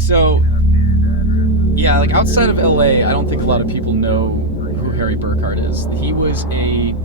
So, yeah, like outside of LA, I don't think a lot of people know who Harry Burkhart is. He was a,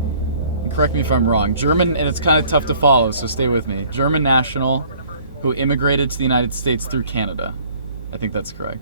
correct me if I'm wrong, German, and it's kind of tough to follow, so stay with me. German national who immigrated to the United States through Canada. I think that's correct.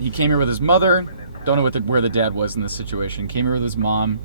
He came here with his mother. Don't know where the dad was in this situation. Came here with his mom,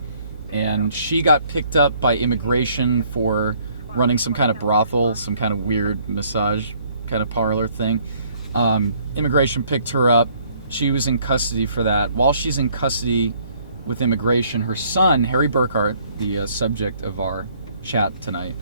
and she got picked up by immigration for running some kind of brothel, some kind of weird massage kind of parlor thing. Immigration picked her up. She was in custody for that. While she's in custody with immigration, her son, Harry Burkhart, the subject of our chat tonight,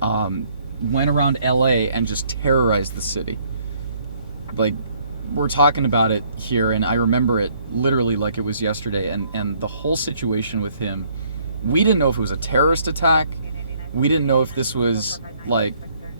went around LA and just terrorized the city. Like, we're talking about it here, and I remember it literally like it was yesterday, and the whole situation with him, we didn't know if it was a terrorist attack. We didn't know if this was like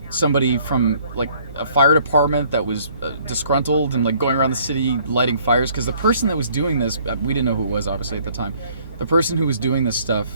somebody from like a fire department that was disgruntled and like going around the city lighting fires, because the person that was doing this, we didn't know who it was obviously at the time. The person who was doing this stuff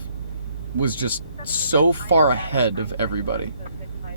was just so far ahead of everybody,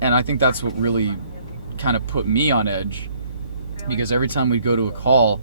and I think that's what really kind of put me on edge, because every time we'd go to a call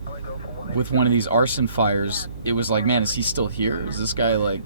with one of these arson fires, it was like, man, is he still here? Is this guy like,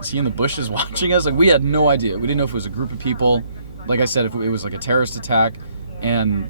is he in the bushes watching us? Like, we had no idea. We didn't know if it was a group of people, like I said, if it was like a terrorist attack. And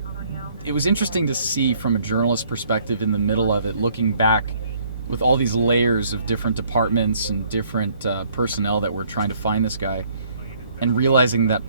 it was interesting to see from a journalist perspective in the middle of it, looking back with all these layers of different departments and different personnel that were trying to find this guy, and realizing that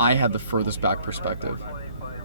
I had the furthest back perspective,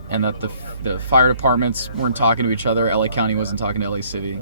and that the fire departments weren't talking to each other. LA County wasn't talking to LA City.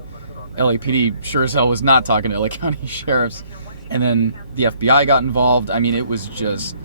LAPD sure as hell was not talking to LA County sheriffs. And then the FBI got involved. I mean, it was just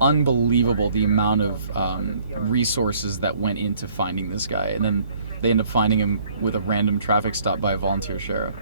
unbelievable the amount of resources that went into finding this guy. And then they ended up finding him with a random traffic stop by a volunteer sheriff.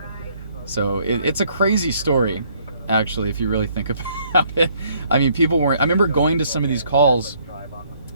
So it's a crazy story, actually, if you really think about it. I mean, I remember going to some of these calls,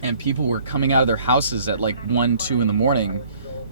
and people were coming out of their houses at like 1, 2 in the morning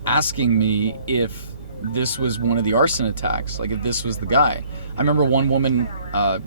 asking me if this was one of the arson attacks, like if this was the guy. I remember one woman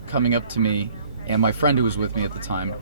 coming up to me and my friend who was with me at the time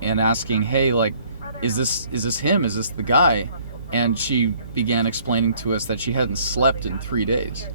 and asking, hey, like, is this him? Is this the guy? And she began explaining to us that she hadn't slept in 3 days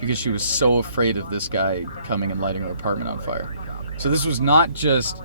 because she was so afraid of this guy coming and lighting her apartment on fire. So this was not just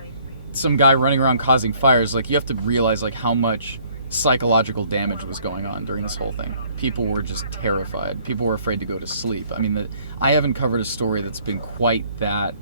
some guy running around causing fires. Like, you have to realize like how much psychological damage was going on during this whole thing. People were just terrified. People were afraid to go to sleep. I mean, I haven't covered a story that's been quite that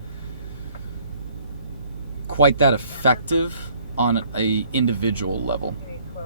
effective on a individual level,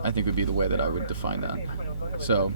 I think would be the way that I would define that. So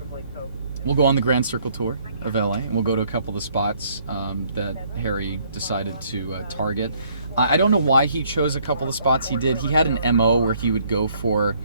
we'll go on the Grand Circle tour of LA, and we'll go to a couple of the spots that Harry decided to target. I don't know why he chose a couple of spots he did. He had an MO where he would go for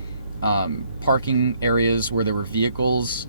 parking areas where there were vehicles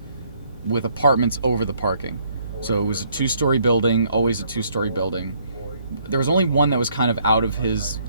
with apartments over the parking. So it was a 2-story building, always a 2-story building. There was only one that was kind of out of his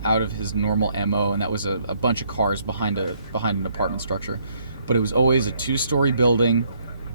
normal MO, and that was a bunch of cars behind an apartment structure. But it was always a 2-story building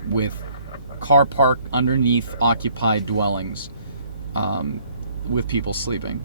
with car park underneath occupied dwellings, with people sleeping.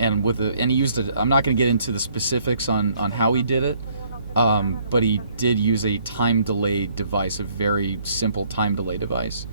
And he used it. I'm not going to get into the specifics on how he did it. But he did use a time delay device, a very simple time delay device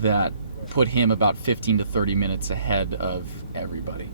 that put him about 15 to 30 minutes ahead of everybody.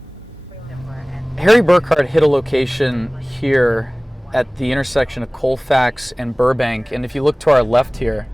Harry Burkhart hit a location here at the intersection of Colfax and Burbank, and if you look to our left here,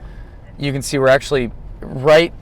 you can see we're actually right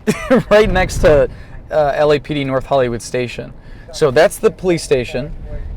next to LAPD North Hollywood Station. So that's the police station,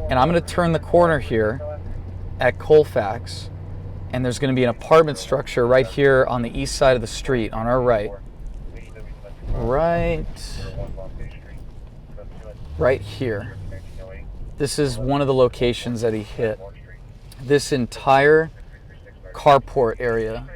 and I'm going to turn the corner here at Colfax, and there's going to be an apartment structure right here on the east side of the street on our right. Right here. This is one of the locations that he hit. This entire carport area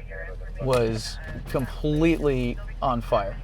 was completely on fire.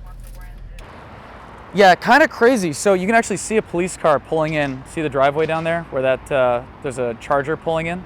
Yeah, kind of crazy. So you can actually see a police car pulling in. See the driveway down there where that there's a Charger pulling in?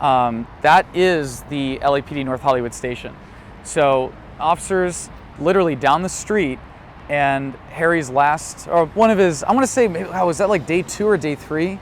That is the LAPD North Hollywood station. So officers literally down the street, and Harry's one of his, I want to say, was that like day 2 or day 3?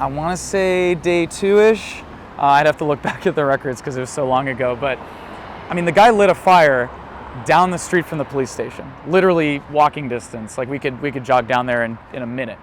I want to say day 2-ish. I'd have to look back at the records because it was so long ago, but I mean, the guy lit a fire down the street from the police station, literally walking distance. Like we could jog down there in a minute.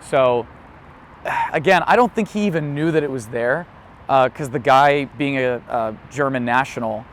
So again, I don't think he even knew that it was there, because the guy, being a German national,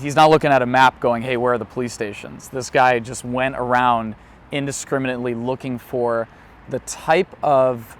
he's not looking at a map going, hey, where are the police stations? This guy just went around indiscriminately looking for the type of,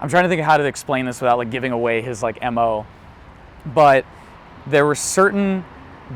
I'm trying to think of how to explain this without like giving away his like MO, but there were certain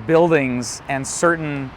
buildings and certain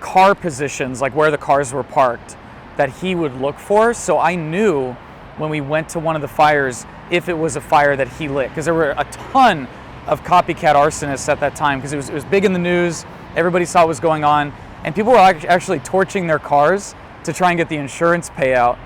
car positions, like where the cars were parked, that he would look for. So I knew when we went to one of the fires if it was a fire that he lit, because there were a ton of copycat arsonists at that time, because it was big in the news, everybody saw what was going on, and people were actually torching their cars to try and get the insurance payout,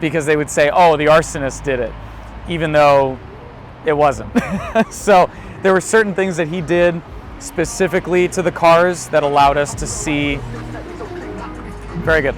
because they would say, oh, the arsonist did it, even though it wasn't. So there were certain things that he did specifically to the cars that allowed us to see. Very good.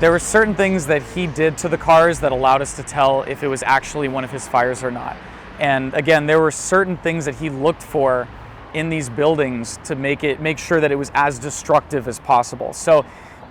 There were certain things that he did to the cars that allowed us to tell if it was actually one of his fires or not. And again, there were certain things that he looked for in these buildings to make sure that it was as destructive as possible. So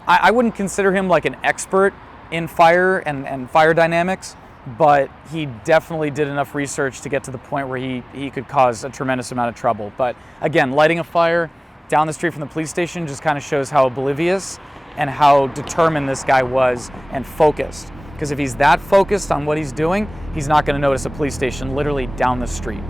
I wouldn't consider him like an expert in fire and fire dynamics, but he definitely did enough research to get to the point where he could cause a tremendous amount of trouble. But again, lighting a fire down the street from the police station just kind of shows how oblivious and how determined this guy was and focused. Because if he's that focused on what he's doing, he's not going to notice a police station literally down the street.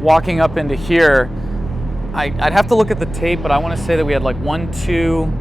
Walking up into here, I'd have to look at the tape, but I want to say that we had like 1, 2,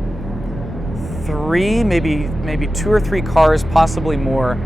3, maybe 2 or 3 cars, possibly more,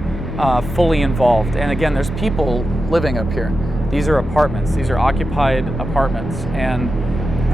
fully involved. And again, there's people living up here. These are apartments. These are occupied apartments. And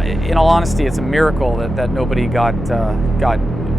in all honesty, it's a miracle that nobody got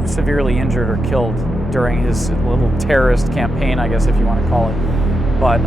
severely injured or killed during his little terrorist campaign, I guess, if you want to call it. But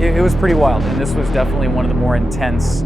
it was pretty wild, and this was definitely one of the more intense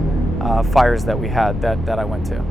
fires that we had that I went to.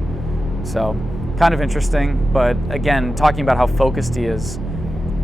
So kind of interesting, but again, talking about how focused he is,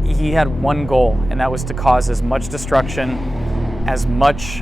he had one goal, and that was to cause as much destruction, as much,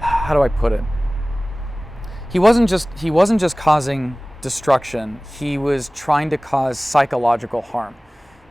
how do I put it? He wasn't just causing destruction, he was trying to cause psychological harm.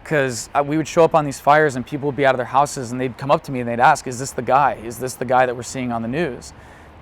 Because we would show up on these fires and people would be out of their houses and they'd come up to me and they'd ask, is this the guy? Is this the guy that we're seeing on the news?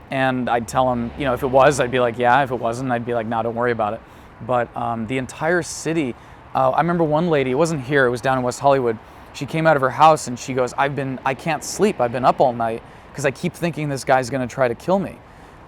And I'd tell them, if it was, I'd be like, yeah. If it wasn't, I'd be like, no, don't worry about it. But the entire city, I remember one lady, it wasn't here, it was down in West Hollywood. She came out of her house and she goes, I can't sleep. I've been up all night because I keep thinking this guy's going to try to kill me.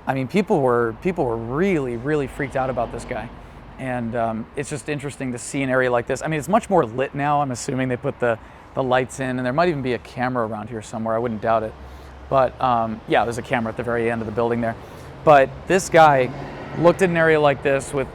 I mean, people were really, really freaked out about this guy. And it's just interesting to see an area like this. I mean, it's much more lit now. I'm assuming they put the lights in, and there might even be a camera around here somewhere. I wouldn't doubt it. But yeah, there's a camera at the very end of the building there. But this guy looked at an area like this with,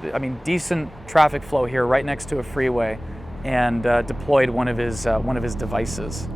decent traffic flow here, right next to a freeway, and deployed one of his devices.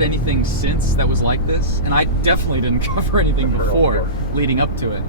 Anything since that was like this, and I definitely didn't cover anything before leading up to it.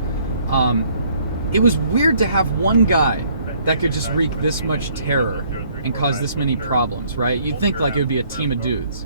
It was weird to have one guy that could just wreak this much terror and cause this many problems, right? You'd think like it would be a team of dudes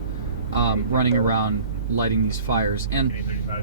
running around lighting these fires. And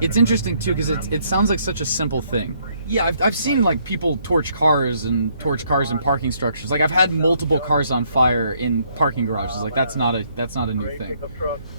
it's interesting too because it sounds like such a simple thing. Yeah, I've seen like people torch cars in parking structures. Like I've had multiple cars on fire in parking garages. Like that's not a new thing.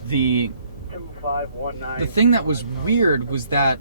The thing that was weird was that,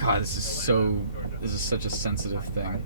God, this is such a sensitive thing.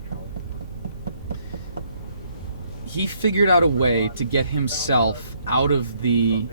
he figured out a way to get himself out of the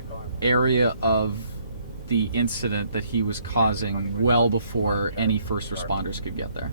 area of the incident that he was causing well before any first responders could get there.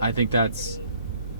I think that's...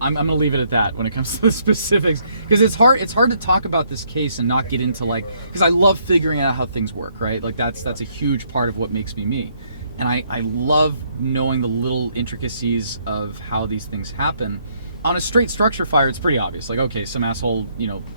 I'm going to leave it at that when it comes to the specifics, because it's hard to talk about this case and not get into, like, because I love figuring out how things work, right? Like that's a huge part of what makes me me. And I love knowing the little intricacies of how these things happen. On a straight structure fire, it's pretty obvious. Like, okay, some asshole,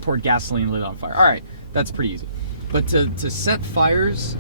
poured gasoline and lit it on fire. All right, that's pretty easy. But to set fires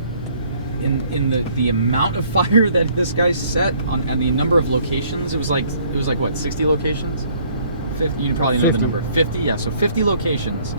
in the amount of fire that this guy set and the number of locations, it was like what, 60 locations? 50, you probably know 50. the number. 50, yeah, so 50 locations,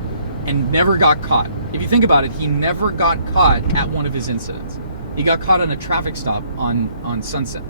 and never got caught. If you think about it, he never got caught at one of his incidents. He got caught on a traffic stop on Sunset.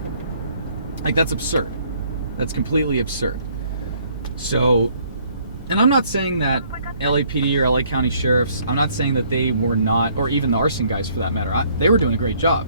Like, that's absurd. That's completely absurd. So, and I'm not saying that LAPD or LA County sheriffs, I'm not saying that they were not, or even the arson guys for that matter, they were doing a great job.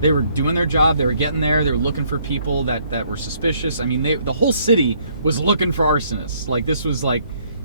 They were doing their job, they were getting there, they were looking for people that were suspicious. I mean, the whole city was looking for arsonists. Like, this was like,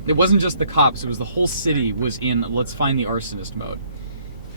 it wasn't just the cops, it was the whole city was in let's find the arsonist mode.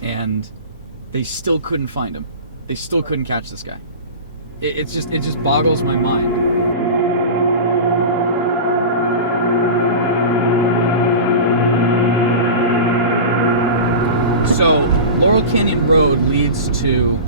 And they still couldn't find him. They still couldn't catch this guy. It just boggles my mind. So, Laurel Canyon Road leads to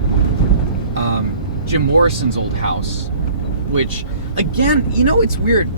Jim Morrison's old house, which, again, it's weird.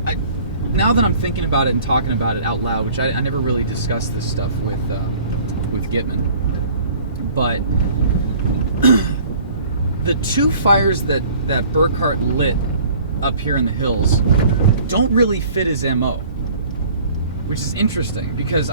Now that I'm thinking about it and talking about it out loud, which I never really discussed this stuff with Gitman, but the two fires that Burkhart lit up here in the hills don't really fit his MO, which is interesting because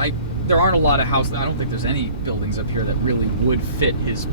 there aren't a lot of houses. I don't think there's any buildings up here that really would fit his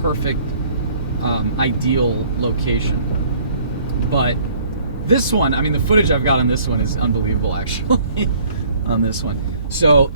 perfect ideal location. But this one, I mean, the footage I've got on this one is unbelievable, actually. On this one, so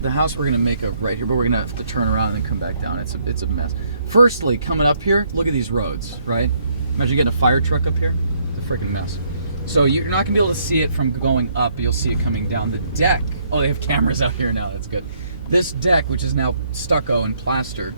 the house we're gonna make a right here, but we're gonna have to turn around and then come back down. It's a mess. Firstly, coming up here, look at these roads, right? Imagine getting a fire truck up here. It's a freaking mess. So you're not gonna be able to see it from going up, but you'll see it coming down. The deck, oh, they have cameras out here now, that's good. This deck, which is now stucco and plaster,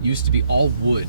used to be all wood.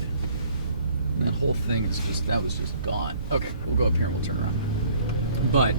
And that whole thing is that was just gone. Okay, we'll go up here and we'll turn around. But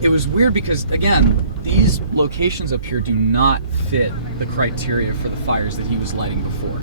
it was weird because, again, these locations up here do not fit the criteria for the fires that he was lighting before.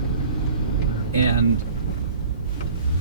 And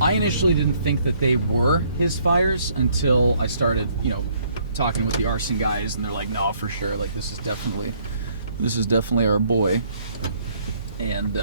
I initially didn't think that they were his fires until I started, talking with the arson guys, and they're like, no, for sure, like, this is definitely our boy. And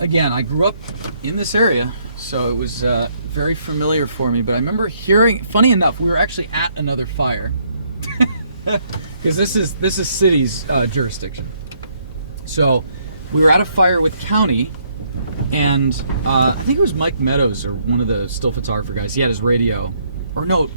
again, I grew up in this area, so it was very familiar for me. But I remember hearing, funny enough, we were actually at another fire because this is city's jurisdiction. So we were at a fire with county, and I think it was Mike Meadows or one of the still photographer guys. He had his radio, or no,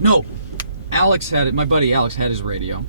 Alex had it. My buddy Alex had his radio,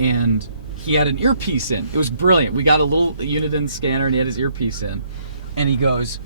and he had an earpiece in. It was brilliant. We got a little Uniden scanner, and he had his earpiece in. And he goes,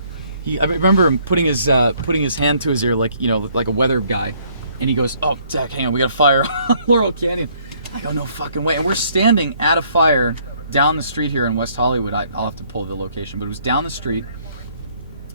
I remember him putting his hand to his ear like a weather guy, and he goes, "Oh, Zach, hang on, we got a fire on Laurel Canyon." I go, "No fucking way!" And we're standing at a fire down the street here in West Hollywood. I'll have to pull the location, but it was down the street.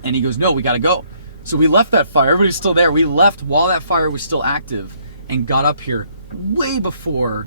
And he goes, "No, we gotta go." So we left that fire. Everybody's still there. We left while that fire was still active, and got up here way before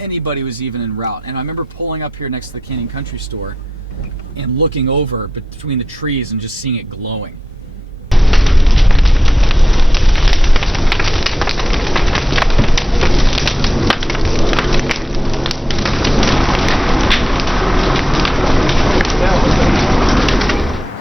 anybody was even en route. And I remember pulling up here next to the Canyon Country Store and looking over between the trees and just seeing it glowing.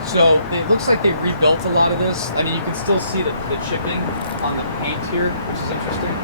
So it looks like they rebuilt a lot of this. I mean, you can still see the chipping on the paint here, which is interesting.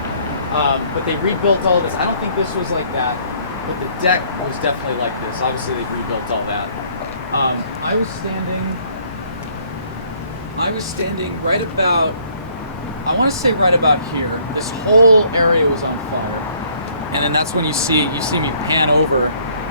But they rebuilt all this. I don't think this was like that, but the deck was definitely like this. Obviously, they rebuilt all that. I was standing right about, I want to say right about here. This whole area was on fire, and then that's when you see me pan over,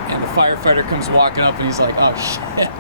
and the firefighter comes walking up, and he's like, "Oh shit."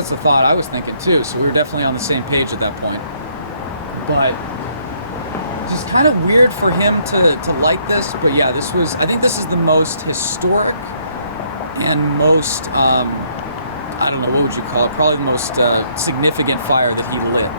that's the thought I was thinking too. So we were definitely on the same page at that point. But just kind of weird for him to like this. But yeah, I think this is the most historic and most, I don't know, what would you call it? Probably the most significant fire that he lit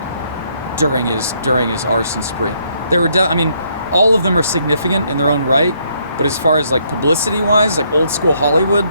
during his arson spree. They were, I mean, all of them are significant in their own right. But as far as like publicity-wise, like old school Hollywood,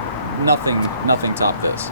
nothing topped this.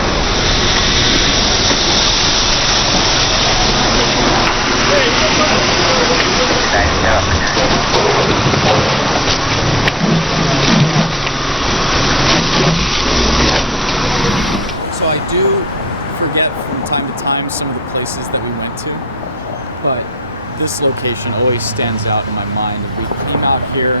This location always stands out in my mind. We came out here,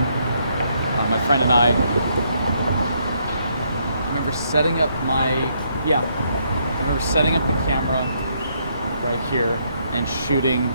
my friend and I remember setting up the camera right here and shooting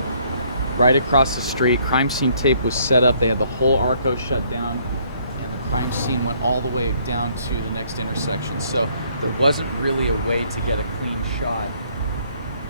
right across the street. Crime scene tape was set up. They had the whole Arco shut down, and the crime scene went all the way down to the next intersection. So there wasn't really a way to get a clean shot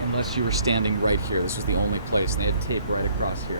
unless you were standing right here. This was the only place, and they had tape right across here.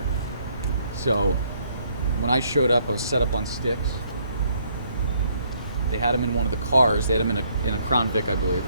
So when I showed up, I was set up on sticks. They had him in one of the cars. They had him in a Crown Vic, I believe.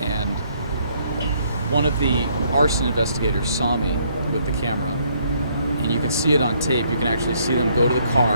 And one of the arson investigators saw me with the camera, and you can see it on tape. You can actually see them go to the car,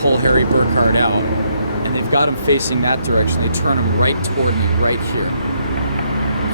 pull Harry Burkhart out, and they've got him facing that direction. They turn him right toward me, right here.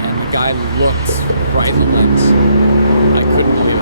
And the guy looked right in the lens. I couldn't believe it.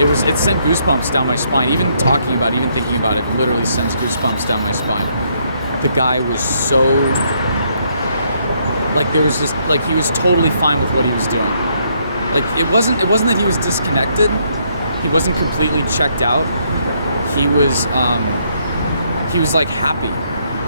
It sent goosebumps down my spine. Even talking about it, even thinking about it, it literally sends goosebumps down my spine. The guy was so, like, there was just, like, he was totally fine with what he was doing. Like, it wasn't that he was disconnected. He wasn't completely checked out. He was like happy.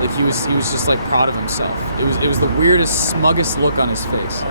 Like he was just like proud of himself. It was the weirdest, smuggest look on his face.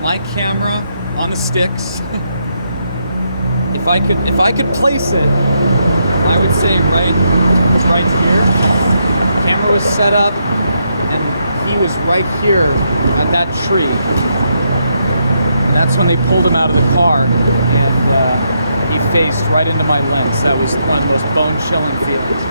My camera on the sticks. If I could place it, I would say right here. Camera was set up, and he was right here at that tree. That's when they pulled him out of the car, and he faced right into my lens. That was one of the most bone-chilling feelings.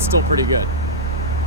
Still pretty good.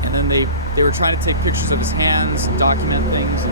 And then they were trying to take pictures of his hands and document things, and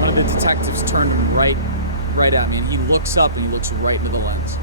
one of the detectives turned right at me, and he looks up and he looks right into the lens,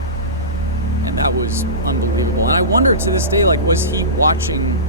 and that was unbelievable. And I wonder to this day, like, was he watching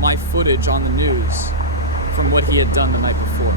my footage on the news from what he had done the night before?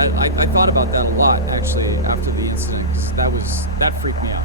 And I thought about that a lot actually after the incident, 'cause that freaked me out,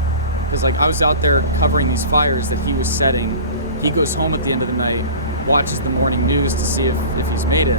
because like I was out there covering these fires that he was setting. He goes home at the end of the night, watches the morning news to see if he's made it,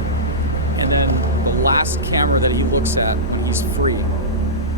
and then the last camera that he looks at when he's free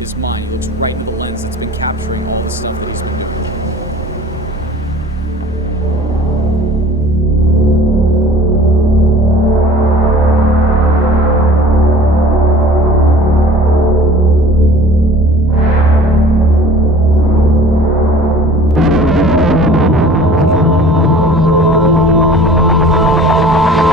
is mine. He looks right into the lens that's been capturing all the stuff that he's been doing.